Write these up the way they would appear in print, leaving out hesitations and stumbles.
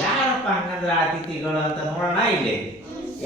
ಯಾರಪ್ಪ ಹಂಗಂದ್ರೆ ಅತಿಥಿಗಳು ಅಂತ ನೋಡೋಣ ಇಲ್ಲಿ.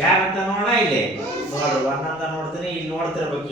ಯಾರಂತ ನೋಡೋಣ ಇಲ್ಲಿ. ನೋಡು ಒಂದಂತ ನೋಡ್ತೀನಿ, ಇಲ್ಲಿ ನೋಡ್ತಿರ್ಬೇಕು.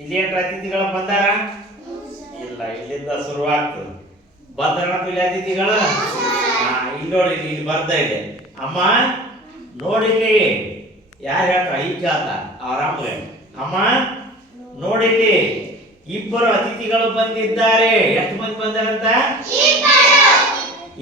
ಇಲ್ಲಿ ಏನ್ರ ಅತಿಥಿಗಳು ಬಂದಾರ? ಇಲ್ಲ, ಇಲ್ಲಿಂದ ಶುರುವಾಗ್ತದೆ. ಬಂದ್ರಪ್ಪ ಇಲ್ಲಿ ಅತಿಥಿಗಳು. ಇಲ್ಲಿ ನೋಡಿ, ಇಲ್ಲಿ ಬರ್ತಾ ಇದೆ. ಅಮ್ಮ ನೋಡಿಲ್ಲಿ ಯಾರು ಹೇಳ್ತಾರ ಈ ಕೇಳ್ತ ಅವ್ರ ಅಮ್ಮಗೆ. ಅಮ್ಮ ನೋಡಿಲ್ಲಿ ಇಬ್ಬರು ಅತಿಥಿಗಳು ಬಂದಿದ್ದಾರೆ. ಎಷ್ಟು ಮಂದಿ ಬಂದಾರಂತ?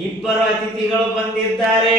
ಇಬ್ಬರು ಅತಿಥಿಗಳು ಬಂದಿದ್ದಾರೆ.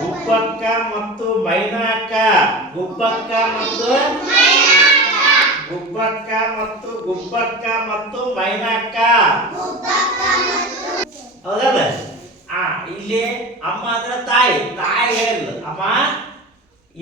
ಗುಬ್ಬಕ್ಕ ಮತ್ತು ಮೈನಾಕ್ಕ. ಗುಬ್ಬಕ್ಕ ಮತ್ತು ಮೈನಾಕ್ಕ. ಹೌದಲ್ಲ? ಇಲ್ಲಿ ಅಮ್ಮ ಅಂದ್ರೆ ತಾಯಿ. ತಾಯಿ ಹೇಳಿದ್ಲು ಅಮ್ಮ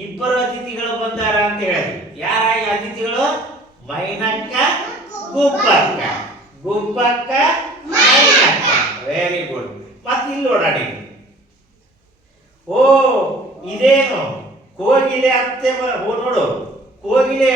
ಇಬ್ಬರು ಅತಿಥಿಗಳು ಬಂದಾರ ಅಂತ ಹೇಳಿದ್ಲು. ಯಾರ ಅತಿಥಿಗಳು? ಮೈನಕ್ಕ, ಗುಬ್ಬಕ್ಕ. ಗುಬ್ಬಕ್ಕ, ಮೈನಕ್ಕ. Very good. ಮತ್ತೆ ಇಲ್ಲಿ ಓಡಾಡಿ. ಓ ಇದೇನು ಕೋಗಿಲೆ ಅತ್ತೆ. ನೋಡು ಕೋಗಿಲೆ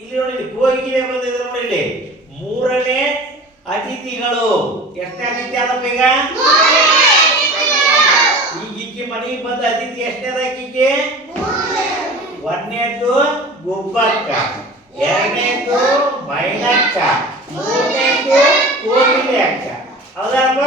ಇಲ್ಲಿ ನೋಡಿ. ಕೋಗಿಲೆ ಬಂದಿದ್ರು ನೋಡಿ ಇಲ್ಲಿ. ಮೂರನೇ ಅತಿಥಿಗಳು. ಎಷ್ಟನೇ ಅತಿಥಿ ಆದಪ್ಪ ಈಗ? ಈಗಿಕ್ಕಿ ಮನೆಗೆ ಬಂದ ಅತಿಥಿ ಎಷ್ಟನೇದ? ಈಗಿಗೆ ಒಂದನೇದ್ದು ಗುಬ್ಬಕ್ಕ, ಎರಡನೇದ್ದು ಮೈನಕ್ಕ, ಮೂರನೇದ್ದು ಕೋಗಿಲೆ ಅಕ್ಕ. ಹೌದಪ್ಪ?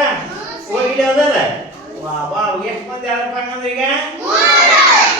ಕೋಗಿಲೆ ಹೌದಲ್ಲ? ಬಾ ಎಷ್ಟು ಮಂದಿ ಆದ್ರಪ್ಪ ಹಂಗಂದ್ರೆ ಈಗ?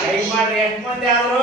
ಕೈ ಮಾಡ್ರಿ. ಎಷ್ಟು ಮಂದಿ ಆದ್ರು?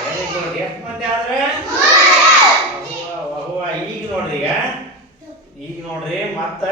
Very good. ಎಷ್ಟು ಮಂದಿ ಆದ್ರೆ? ಈಗ ನೋಡ್ರಿ. ಈಗ ನೋಡ್ರಿ ಮತ್ತ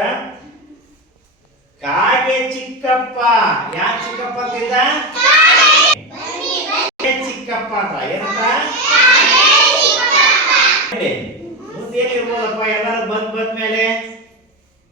ಕಾಗೆ ಚಿಕ್ಕಪ್ಪ. ಯಾಕೆ ಚಿಕ್ಕಪ್ಪ ಅಂತಿದ್ದ? ಚಿಕ್ಕಪ್ಪ ಅಂತ. ಏನಂತ? ಮುಂದೆ ಏನಿರ್ಬೋದಪ್ಪ? ಎಲ್ಲರೂ ಬಂದ್ಮೇಲೆ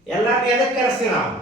ಎಲ್ಲಾರು ಎದಕ್ಕೆ ಕರೆಸ್ತೀವಿ ನಾವು?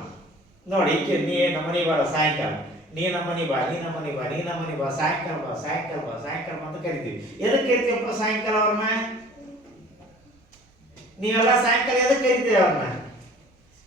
ನೋಡಿ ನೀ ನಮ್ಮ ಮನೆ ಬರ ಸಾಯಂಕಾಲ, ನೀ ನಮ್ಮ ಮನೆ ಬಾ, ನೀ ನಮ್ಮ ಮನೆ ಬಾ, ನೀ ನಮ್ಮ ಮನೆ ಬಾ, ಸಾಯಂಕಾಲ ಬಾ, ಸಾಯಂಕಾಲ ಬಾ, ಸಾಯಂಕಾಲ ಬಾ ಅಂತ ಕರಿತೀವಿ. ಎದಕ್ಕೆ ಕರಿತೀವಪ್ಪ ಸಾಯಂಕಾಲ ಅವ್ರನ್ನ? ನೀವೆಲ್ಲ ಸಾಯಂಕಾಲ ಎದಕ್ಕೆ ಕರಿತೀವಿ ಅವ್ರನ್ನ?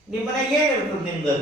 ನಿಮ್ಮ ಮನೆಗೆ ಏನ್ ಇರ್ತದ? ನಿಮ್ದು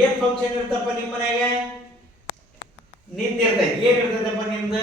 ಏನ್ ಫಂಕ್ಷನ್ ಇರ್ತಪ್ಪ ನಿಮ್ಮ ಮನೆಗೆ? ನಿಂದ ಇರ್ತೈತಿ. ಏನ್ ಇರ್ತದಪ್ಪ ನಿಮ್ದು?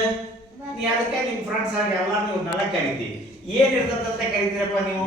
ನೀ ಅದಕ್ಕೆ ನಿಮ್ ಫ್ರೆಂಡ್ಸ್ ಆಗಿ ಎಲ್ಲ ನೀವು ನೆಲ ಕರಿತೀವಿ. ಏನ್ ಇರ್ತದಂತ ಕರಿತೀರಪ್ಪ ನೀವು?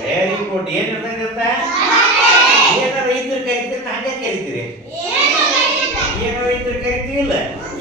Very good. ಏನ್ ಇರ್ತೈತಿ ಅಂತ? ಏನಾರ ರೈತರು ಕರಿತೀರಿ, ಹಂಗೆ ಕರಿತೀರಿ. ಏನಾರ ರೈತರು ಕರಿತೀವಿಲ್ಲ.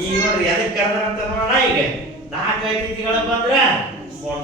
ಈಗ ನೋಡ್ರಿ ಎದಕ್ಕೆ ಕರೆದ್ರ ಅಂತ ನೋಡೋಣ. ಈಗ 4 ಅತಿಥಿಗಳು ಬಂದ್ರ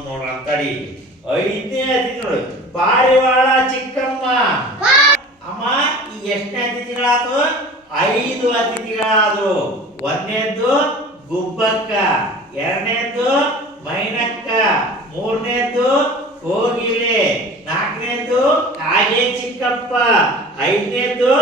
ನೋಡ್ರ ತಡಿ. 5ನೇ ಅತಿಥಿ ನೋಡಿ, ಪಾರಿವಾಳ ಚಿಕ್ಕಮ್ಮ. ಅಮ್ಮ ಈ ಎಷ್ಟನೇ ಅತಿಥಿಗಳಾದ್ರು? 5 ಅತಿಥಿಗಳಾದ್ರು. ಒಂದನೇದ್ದು ಗುಬ್ಬಕ್ಕ, ಎರಡನೇದ್ದು ಮೈನಕ್ಕ, ಮೂರನೇದ್ದು ಕೋಗಿಲೆ, 4ನೇದ್ದು ಕಾಗೆ ಚಿಕ್ಕಪ್ಪ, 5ನೇದ್ದು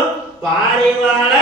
ಪಾರಿವಾಳ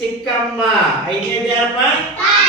ಚಿಕ್ಕಮ್ಮ. 5ನೇದು ಯಾರಪ್ಪ?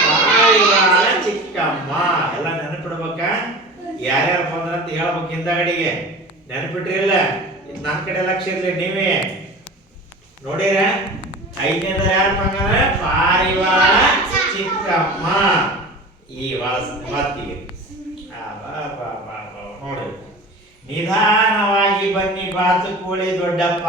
ಪಾರಿವಾಳ ಚಿಕ್ಕಮ್ಮ. ಎಲ್ಲ ನೆನಪಿಡ್ಬೇಕ. ಯಾರ್ಯಾರು ಬಂದ್ರಂತ ಹೇಳ್ಬೇಕು ಹಿಂದಗಡಿಗೆ. ನೆನಪಿಟ್ರಿಲ್ಲ? ನನ್ನ ಕಡೆ ಲಕ್ಷ ಇರ್ಲಿ ನೀವೇ ನೋಡಿರ. 5ನೇದ ಯಾರಪ್ಪ ಹಂಗಂದ್ರೆ ಪಾರಿವಾಳ ಚಿಕ್ಕಮ್ಮ. ಈ ಮತ್ತಿಗೆ ನೋಡಿ. ನಿಧಾನವಾಗಿ ಬನ್ನಿ ಬಾತುಕೋಳಿ ದೊಡ್ಡಪ್ಪ.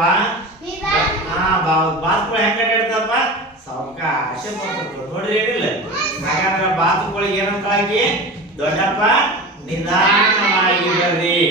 ಬಾತುಕೋಳಿ ಹೆಂಗ ಹೇಳ್ತಪ್ಪ? ಸಾವಕಾಶ ಬರ್ತದೆ ನೋಡ್ರಿ. ಏನಿಲ್ಲ ಹಾಗಾದ್ರೆ ಬಾತುಕೋಳಿ ಏನಂತ ಹಾಕಿ? ದೊಡ್ಡಪ್ಪ ನಿಧಾನವಾಗಿ ಬರ್ರಿ.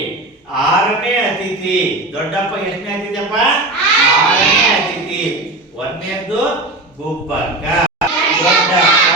6ನೇ ಅತಿಥಿ ದೊಡ್ಡಪ್ಪ. ಎಷ್ಟನೇ ಅತಿಥಿಯಪ್ಪ? 6ನೇ ಅತಿಥಿ. 1ನೇದ್ದು ಗುಬ್ಬಕ್ಕ, ದೊಡ್ಡಪ್ಪ.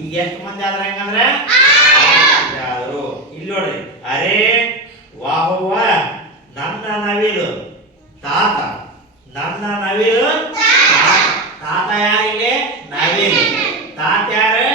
ಈಗ ಎಷ್ಟು ಮಂದಿ ಆದ್ರ ಹೆಂಗಂದ್ರೆ? ಇಲ್ಲಿ ನೋಡ್ರಿ. ಅರೇ ವಾಹುವ ನನ್ನ ನವಿಲು ತಾತ. ನನ್ನ ನವಿಲು ತಾತ. ಯಾರಿಗೆ? ನವಿಲು. ತಾತ ಯಾರು?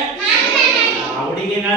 ಹುಡುಗಿನ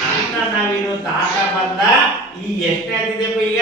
ನನ್ನ ನವಿಲು ತಾತ ಬಂದ. ಈ ಎಷ್ಟನೇ ಅತಿಥಿಯಪ್ಪ ಈಗ?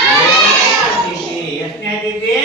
7ನೇ ಅತಿಥಿ. ಎಷ್ಟನೇ ಅತಿಥಿ?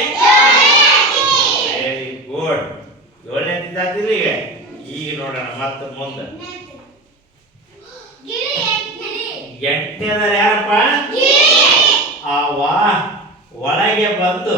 Very good. 7ನೇ ಅತಿಥಿ ಆಗ್ತಿಲ್ಲ ಈಗ. ಈಗ ನೋಡೋಣ ಮತ್ತೆ ಮುಂದೆ. 8ನೇದ ಯಾರಪ್ಪ? ಒಳಗೆ ಬಂದು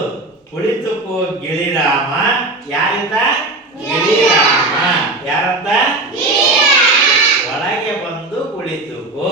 ಕುಳಿತುಕೋ ಗಿಳಿರಾಮ. ಯಾರಿಂದ? ಗಿಳಿರಾಮ. ಯಾರಂತ? ಒಳಗೆ ಬಂದು ಕುಳಿತುಕೋ.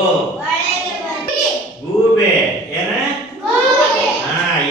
ಗೂಬೆ ಏನ?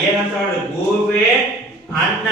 ಏನಂತ ನೋಡಿ. ಗೂಬೆ ಅಣ್ಣ.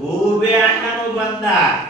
ಗೂಬೆ ಅಣ್ಣನು ಬಂದ.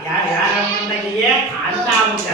ಯಾರ ಬಂದಾಗಿಗೆ? ಅಣ್ಣ ಆಗ್ಬಿಟ್ಟ.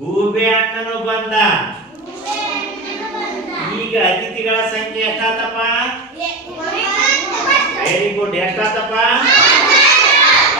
ಗೂಬೆ ಅಣ್ಣನು ಬಂದ. ಈಗ ಅತಿಥಿಗಳ ಸಂಖ್ಯೆ ಎಷ್ಟಾತಪ್ಪ? Very good. ಎಷ್ಟಾತಪ್ಪ?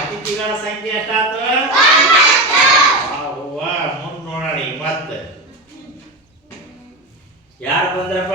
ಅತಿಥಿಗಳ ಸಂಖ್ಯೆ ಎಷ್ಟಾತು? ಮುಂದೆ ನೋಡೋಣ. ಮತ್ತೆ ಯಾರು ಬಂದ್ರಪ್ಪ?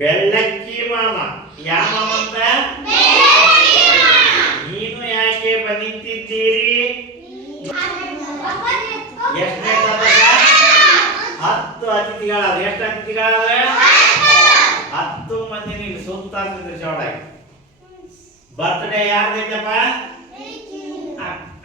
ಬೆಳ್ಳಕ್ಕಿ ಮಾಮ. ಯಾವ ಮಾಮ ಅಂತ? ನೀನು ಯಾಕೆ ಬಂದಿದ್ದೀರಿ? ಎಷ್ಟು 10 ಅತಿಥಿಗಳಾದ. ಎಷ್ಟು ಅತಿಥಿಗಳಾದ? 10 ಮಂದಿ ನಿಂಗೆ ಸುತ್ತ ಚೌಡಾಗಿ. ಬರ್ತ್ಡೇ ಯಾರ್ದೈತಪ್ಪ?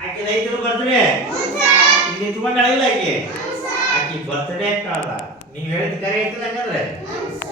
ಆಕೆ ಐದು ಬರ್ತ್ಡೇ ಇಲ್ಲಿ ನಿಂತ್ಕೊಂಡಾಳಿಲ್ಲ ಆಕೆ. ಆಕಿ ಬರ್ತ್ಡೇ ಕಾಲ ನೀವ್ ಹೇಳಿದ ಕರೆ ಐತಲ್ಲ. ಹಂಗಂದ್ರೆ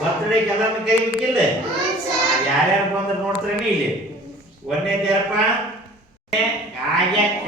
ಬರ್ತ್ಡೇಗೆ ಎಲ್ಲಾನು ಕರಿಬೇಕಿಲ್ಲ. ಯಾರ್ಯಾರು ಬಂದ್ರೆ ನೋಡ್ತಾರೇನೆ ಇಲ್ಲಿ. ಒಂದೇದು ಯಾರಪ್ಪ? ಆಗ್ಯಾಕ್ಕ.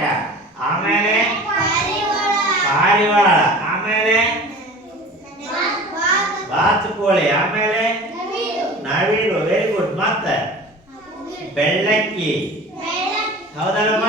ಆಮೇಲೆ ಪಾರಿವಾಳ. ಆಮೇಲೆ ಬಾತುಕೋಳಿ. ಆಮೇಲೆ ನವಿಲು. Very good. ಮತ್ತೆ ಬೆಳ್ಳಕ್ಕಿ. ಹೌದಲ್ಲಮ್ಮ?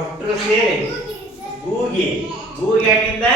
ಒಟ್ಟರು ಸೇರಿ ಗೂಗಿ. ಗೂಗಿ ಆಗಿಂದ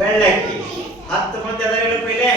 ಬೆಳ್ಳಕ್ಕಿ. 10 ಮಂದಿ ಅದರಲ್ಲಪ್ಪ ಇಲ್ಲಿ.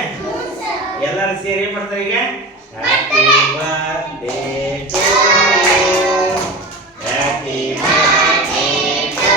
ಎಲ್ಲರೂ ಸೇರಿ ಏನ್ ಮಾಡ್ತಾರೆ ಈಗ? Happy birthday to you, happy birthday to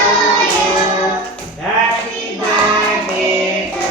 you, happy birthday to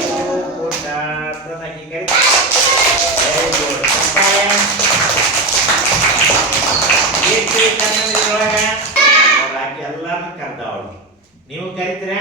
you ಪುಟ್ಟ ಅಂತ ಆಕಿ ಕರೀತಾರೆ. Very good. ಆಕಿ ಎಲ್ಲಾನು ಕರ್ದವಳು. ನೀವು ಕರಿತೀರ?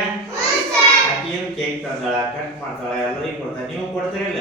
ಆಕಿ ಏನು ಕೇಕ್ ತಂದಾಳ, ಕಟ್ ಮಾಡ್ತಾಳ, ಎಲ್ಲರಿಗೂ ಕೊಡ್ತಾಳೆ. ನೀವು ಕೊಡ್ತೀರಿಲ್ಲ?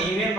ನೀವೇನ್ ಮಾಡ್ತೀರಿ?